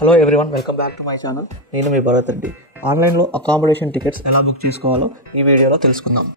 Hello everyone, welcome back to my channel. నేను మీ భరత్ రెడ్డి. ఆన్లైన్లో accommodation tickets ఎలా బుక్ చేసుకోవాలో ఈ వీడియోలో తెలుసుకుందాం.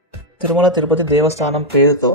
తిరుమల తిరుపతి దేవస్థానం పేరుతో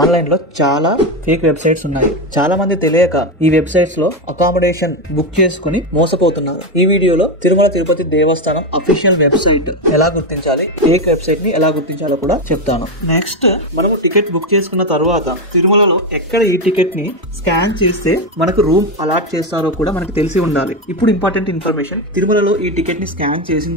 ఆన్లైన్లో చాలా ఫేక్ వెబ్సైట్స్ ఉన్నాయి. చాలా మంది తెలియక ఈ వెబ్సైట్స్లో అకామిడేషన్ బుక్ చేసుకుని మోసపోతున్నారు. ఈ వీడియోలో తిరుమల తిరుపతి దేవస్థానం అఫీషియల్ వెబ్సైట్ ఎలా గుర్తించాలి, ఫేక్ వెబ్సైట్ ని ఎలా గుర్తించాలో కూడా చెప్తాను. నెక్స్ట్, మనము టికెట్ బుక్ చేసుకున్న తర్వాత తిరుమలలో ఎక్కడ ఈ టికెట్ ని స్కాన్ చేస్తే మనకు రూమ్ అలాట్ చేస్తారో కూడా మనకి తెలిసి ఉండాలి. ఇప్పుడు ఇంపార్టెంట్ ఇన్ఫర్మేషన్, తిరుమలలో ఈ టికెట్ ని స్కాన్ చేసిన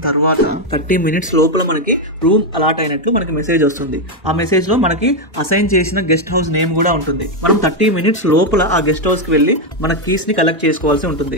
తర్వాత 30 minutes లోపల మనకి రూమ్ అలాట్ అయినట్లు మనకి మెసేజ్ వస్తుంది. ఆ మెసేజ్ లో మనకి అసైన్ చేసిన గెస్ట్ హౌస్ నేమ్ కూడా ఉంటుంది. మనం 30 minutes లోపల ఆ గెస్ట్ హౌస్ కి వెళ్లి మన కీస్ ని కలెక్ట్ చేసుకోవాల్సి ఉంటుంది.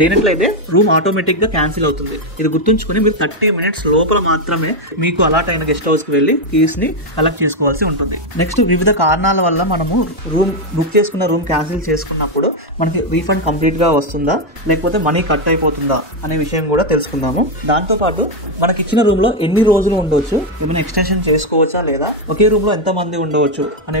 లేనట్లయితే రూమ్ ఆటోమేటిక్ గా క్యాన్సిల్ అవుతుంది. ఇది గుర్తుంచుకుని మీరు 30 minutes లోపల మాత్రమే మీకు అలాట్ అయిన గెస్ట్ హౌస్ కి వెళ్లి కీస్ ని కలెక్ట్ చేసుకోవాల్సి ఉంటుంది. నెక్స్ట్, వివిధ కారణాల వల్ల మనము రూమ్ బుక్ చేసుకున్న రూమ్ క్యాన్సిల్ చేసుకున్నప్పుడు మనకి రీఫండ్ కంప్లీట్ గా వస్తుందా లేకపోతే మనీ కట్ అయిపోతుందా అనే విషయం కూడా తెలుసుకుందాము. దాంతో పాటు మనకి ఇచ్చిన రూమ్ లో ఎన్ని రోజులు ఉండవచ్చు, ఏమైనా ఎక్స్టెన్షన్ చేసుకోవచ్చా లేదా, ఒకే రూమ్ లో ఎంత మంది ఉండవచ్చు అనే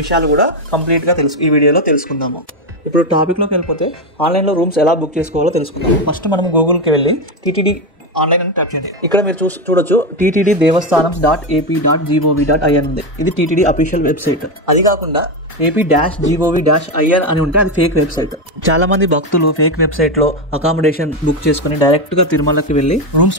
విషయాలు కూడా కంప్లీట్ గా ఈ వీడియోలో తెలుసుకుందాము. ఇప్పుడు టాపిక్ లోకి వెళ్ళిపోతే ఆన్లైన్ లో రూమ్స్ ఎలా బుక్ చేసుకోవాలో తెలుసుకుందాం. ఫస్ట్ మనం గూగుల్ కి వెళ్ళి టీటీడీ ఆన్లైన్ అని టైప్ చేయండి. ఇక్కడ మీరు చూడొచ్చు టీటీడీ devastanam.ap.gov.in ఉంది. ఇది టీటీడీ అఫీషియల్ వెబ్సైట్. అది కాకుండా AP-gov-in అని ఉంటే అది ఫేక్ వెబ్సైట్. చాలా మంది భక్తులు ఫేక్ వెబ్సైట్ లో అకామిడేషన్ బుక్ చేసుకుని డైరెక్ట్ గా తిరుమలకి వెళ్లి రూమ్స్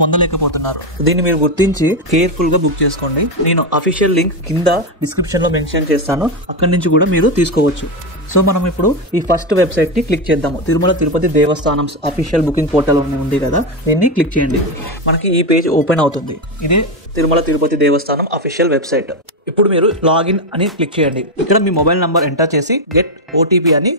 పొందలేకపోతున్నారు. దీన్ని మీరు గుర్తించి కేర్ఫుల్ గా బుక్ చేసుకోండి. నేను అఫీషియల్ లింక్ కింద డిస్క్రిప్షన్ లో మెన్షన్ చేస్తాను, అక్కడి నుంచి కూడా మీరు తీసుకోవచ్చు. సో మనం ఇప్పుడు ఈ ఫస్ట్ వెబ్సైట్ ని క్లిక్ చేద్దాము. తిరుమల తిరుపతి దేవస్థానం అఫీషియల్ బుకింగ్ పోర్టల్ ఉంది కదా, దీన్ని క్లిక్ చేయండి. మనకి ఈ పేజ్ ఓపెన్ అవుతుంది. ఇది తిరుమల తిరుపతి దేవస్థానం అఫీషియల్ వెబ్సైట్. ఇప్పుడు మీరు లాగిన్ అని క్లిక్ చేయండి. ఇక్కడ మీ మొబైల్ నంబర్ ఎంటర్ చేసి గెట్ ఓటీపీ అని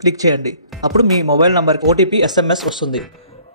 క్లిక్ చేయండి. అప్పుడు మీ మొబైల్ నంబర్ ఓటీపీ SMS వస్తుంది.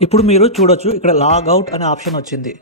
ఇప్పుడు మీరు చూడొచ్చు, ఇక్కడ లాగ్అవుట్ అనే ఆప్షన్ వచ్చింది.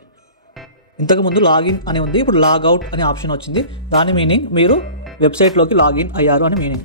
ఇంతకు ముందు లాగిన్ అని ఉంది, ఇప్పుడు లాగ్అవుట్ అనే ఆప్షన్ వచ్చింది. దాని మీనింగ్ మీరు వెబ్సైట్లోకి లాగిన్ అయ్యారు అని మీనింగ్.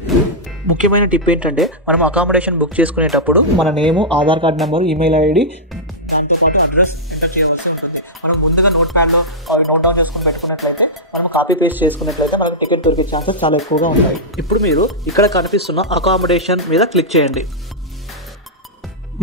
ముఖ్యమైన టిప్ ఏంటంటే, మనం అకామిడేషన్ బుక్ చేసుకునేటప్పుడు మన name, Aadhaar card number, email ID, దాంతోపాటు అడ్రస్ ఎంటర్ చేయవలసి ఉంటుంది. మనం ముందుగా నోట్ ప్యాడ్లో అవి నోట్ డౌన్ చేసుకుని పెట్టుకున్నట్లయితే, మనం కాపీ పేస్ట్ చేసుకున్నట్లయితే మనకు టికెట్ దొరికే ఛాన్సెస్ చాలా ఎక్కువగా ఉంటాయి. ఇప్పుడు మీరు ఇక్కడ కనిపిస్తున్న అకామిడేషన్ మీద క్లిక్ చేయండి.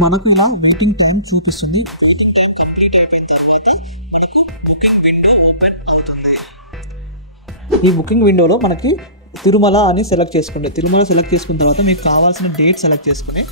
మనకు ఇలా వెయిటింగ్ టైం చూపిస్తుంది. ఈ బుకింగ్ విండోలో మనకి తిరుమల అని సెలెక్ట్ చేసుకోండి. తిరుమల సెలెక్ట్ చేసుకున్న తర్వాత మీకు కావాల్సిన డేట్ సెలెక్ట్ చేసుకుని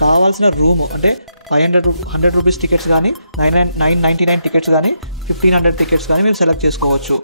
కావాల్సిన రూమ్ అంటే 100 రూపీస్ టికెట్స్ కానీ, 999 టికెట్స్ కానీ, 1500 టికెట్స్ కానీ మీరు సెలెక్ట్ చేసుకోవచ్చు.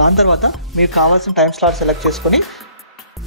దాని తర్వాత మీకు కావాల్సిన టైం స్లాట్ సెలెక్ట్ చేసుకొని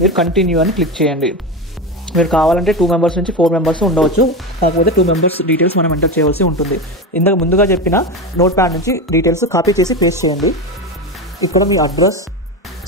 మీరు కంటిన్యూ అని క్లిక్ చేయండి. మీరు కావాలంటే 2 members నుంచి 4 members ఉండవచ్చు. కాకపోతే 2 members డీటెయిల్స్ మనం ఎంటర్ చేయవలసి ఉంటుంది. ఇందాక ముందుగా చెప్పిన నోట్ ప్యాడ్ నుంచి డీటెయిల్స్ కాపీ చేసి పేస్ట్ చేయండి. ఇక్కడ మీ address,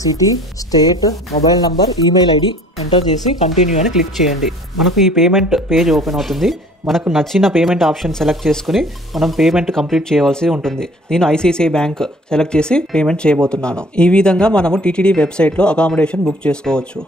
city, state, mobile number, email ID enter చేసి కంటిన్యూ అని క్లిక్ చేయండి. మనకు ఈ పేమెంట్ పేజ్ ఓపెన్ అవుతుంది. మనకు నచ్చిన పేమెంట్ ఆప్షన్ సెలెక్ట్ చేసుకుని మనం పేమెంట్ కంప్లీట్ చేయవలసి ఉంటుంది. నేను ICICI బ్యాంక్ సెలెక్ట్ చేసి పేమెంట్ చేయబోతున్నాను. ఈ విధంగా మనము టీటీడీ వెబ్సైట్లో అకామిడేషన్ బుక్ చేసుకోవచ్చు.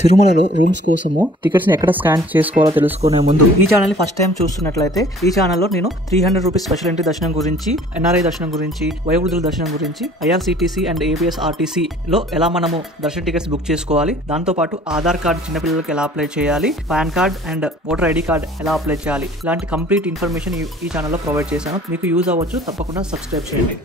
తిరుమలలో రూమ్స్ కోసము టికెట్స్ ని ఎక్కడ స్కాన్ చేసుకోవాలో తెలుసుకునే ముందు ఈ ఛానల్ ని ఫస్ట్ టైం చూస్తున్నట్లయితే ఈ ఛానల్లో నేను 300 రూపీస్ స్పెషల్ ఎంట్రీ దర్శనం గురించి, NRI దర్శనం గురించి, వయోవృద్ధుల దర్శనం గురించి, IRCTC అండ్ APSRTC లో ఎలా మనము దర్శన టికెట్స్ బుక్ చేసుకోవాలి, దాంతో పాటు ఆధార్ కార్డ్ చిన్నపిల్లలకి ఎలా అప్లై చేయాలి, pan card and voter ID card ఎలా అప్లై చేయాలి, ఇలాంటి కంప్లీట్ ఇన్ఫర్మేషన్ ఈ ఛానల్లో ప్రొవైడ్ చేశాను. మీకు యూజ్ అవ్వచ్చు, తప్పకుండా సబ్స్క్రైబ్ చేయండి.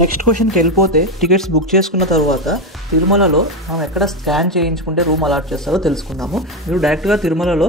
నెక్స్ట్ క్వశ్చన్కి వెళ్ళిపోతే, టికెట్స్ బుక్ చేసుకున్న తర్వాత తిరుమలలో మనం ఎక్కడ స్కాన్ చేయించుకుంటే రూమ్ అలాట్ చేస్తారో తెలుసుకుందాము. మీరు డైరెక్ట్గా తిరుమలలో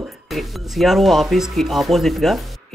CRO ఆఫీస్కి ఆపోజిట్గా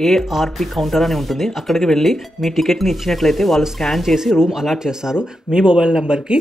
ARP కౌంటర్ అని ఉంటుంది. అక్కడికి వెళ్ళి మీ టికెట్ని ఇచ్చినట్లయితే వాళ్ళు స్కాన్ చేసి రూమ్ అలాట్ చేస్తారు. మీ మొబైల్ నెంబర్కి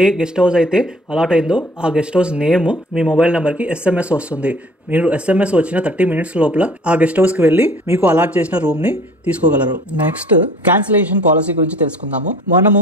ఏ గెస్ట్ హౌస్ అయితే అలాట్ అయిందో ఆ గెస్ట్ హౌస్ నేమ్ మీ మొబైల్ నెంబర్కి SMS వస్తుంది. మీరు SMS వచ్చిన 30 minutes లోపల ఆ గెస్ట్ హౌస్కి వెళ్ళి మీకు అలాట్ చేసిన రూమ్ని తీసుకోగలరు. నెక్స్ట్, క్యాన్సిలేషన్ పాలసీ గురించి తెలుసుకుందాము. మనము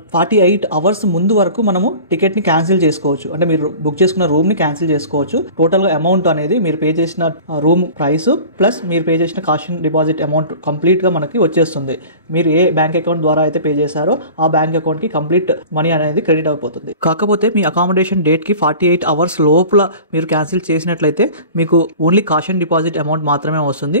48 hours ముందు వరకు మనము టికెట్ని క్యాన్సిల్ చేసుకోవచ్చు. అంటే మీరు బుక్ చేసుకున్న రూమ్ని క్యాన్సిల్ చేసుకోవచ్చు. టోటల్గా అమౌంట్ అనేది మీరు పే చేసిన రూమ్ ప్రైస్ ప్లస్ మీరు పే చేసిన కాషన్ డిపాజిట్ అమౌంట్ కంప్లీట్ గా మనకి వచ్చేస్తుంది. మీరు ఏ బ్యాంక్ అకౌంట్ ద్వారా అయితే పే చేశారో ఆ బ్యాంక్ అకౌంట్ కి కంప్లీట్ మనీ అనేది క్రెడిట్ అయిపోతుంది. కాకపోతే మీ అకామిడేషన్ డేట్ కి 48 hours లోపల మీరు క్యాన్సిల్ చేసినట్లయితే మీకు ఓన్లీ కాషన్ డిపాజిట్ అమౌంట్ మాత్రమే వస్తుంది.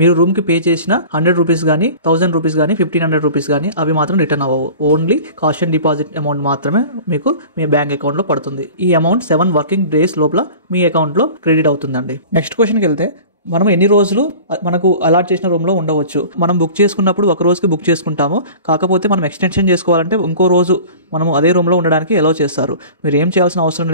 మీరు రూమ్ కి పే చేసిన 100 రూపీస్ కానీ, 1000 రూపీస్ కానీ, 1500 రూపీస్ కానీ అవి మాత్రం రిటర్న్ అవ్వవు. ఓన్లీ కాషన్ డిపాజిట్ అమౌంట్ మాత్రమే మీకు మీ బ్యాంక్ అకౌంట్ లో పడుతుంది. ఈ అమౌంట్ 7 working days లోపల మీ అకౌంట్ లో క్రెడిట్ అవుతుందండి. నెక్స్ట్ క్వశ్చన్కి వెళ్తే, మనం ఎన్ని రోజులు మనకు అలాట్ చేసిన రూమ్లో ఉండవచ్చు. మనం బుక్ చేసుకున్నప్పుడు ఒక రోజుకి బుక్ చేసుకుంటాము. కాకపోతే మనం ఎక్స్టెన్షన్ చేసుకోవాలంటే ఇంకో రోజు మనము అదే రూమ్లో ఉండడానికి అలౌ చేస్తారు. మీరు ఏం చేయాల్సిన అవసరం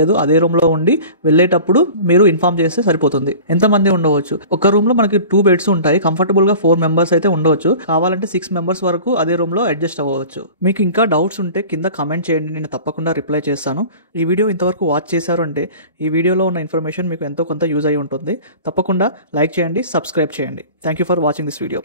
లేదు. అదే రూమ్లో ఉండి వెళ్ళేటప్పుడు మీరు ఇన్ఫార్మ్ చేస్తే సరిపోతుంది. ఎంతమంది ఉండవచ్చు? ఒక రూమ్లో మనకి 2 బెడ్స్ ఉంటాయి. కంఫర్టబుల్గా 4 మెంబర్స్ అయితే ఉండవచ్చు. కావాలంటే 6 మెంబర్స్ వరకు అదే రూమ్లో అడ్జస్ట్ అవ్వచ్చు. మీకు ఇంకా డౌట్స్ ఉంటే కింద కామెంట్ చేయండి, నేను తప్పకుండా రిప్లై చేస్తాను. ఈ వీడియో ఇంతవరకు వాచ్ చేశారు అంటే ఈ వీడియోలో ఉన్న ఇన్ఫర్మేషన్ మీకు ఎంతో కొంత యూజ్ అయి ఉంటుంది. తప్పకుండా లైక్ చేయండి, సబ్స్క్రైబ్ చేయండి. Thank you for watching this video.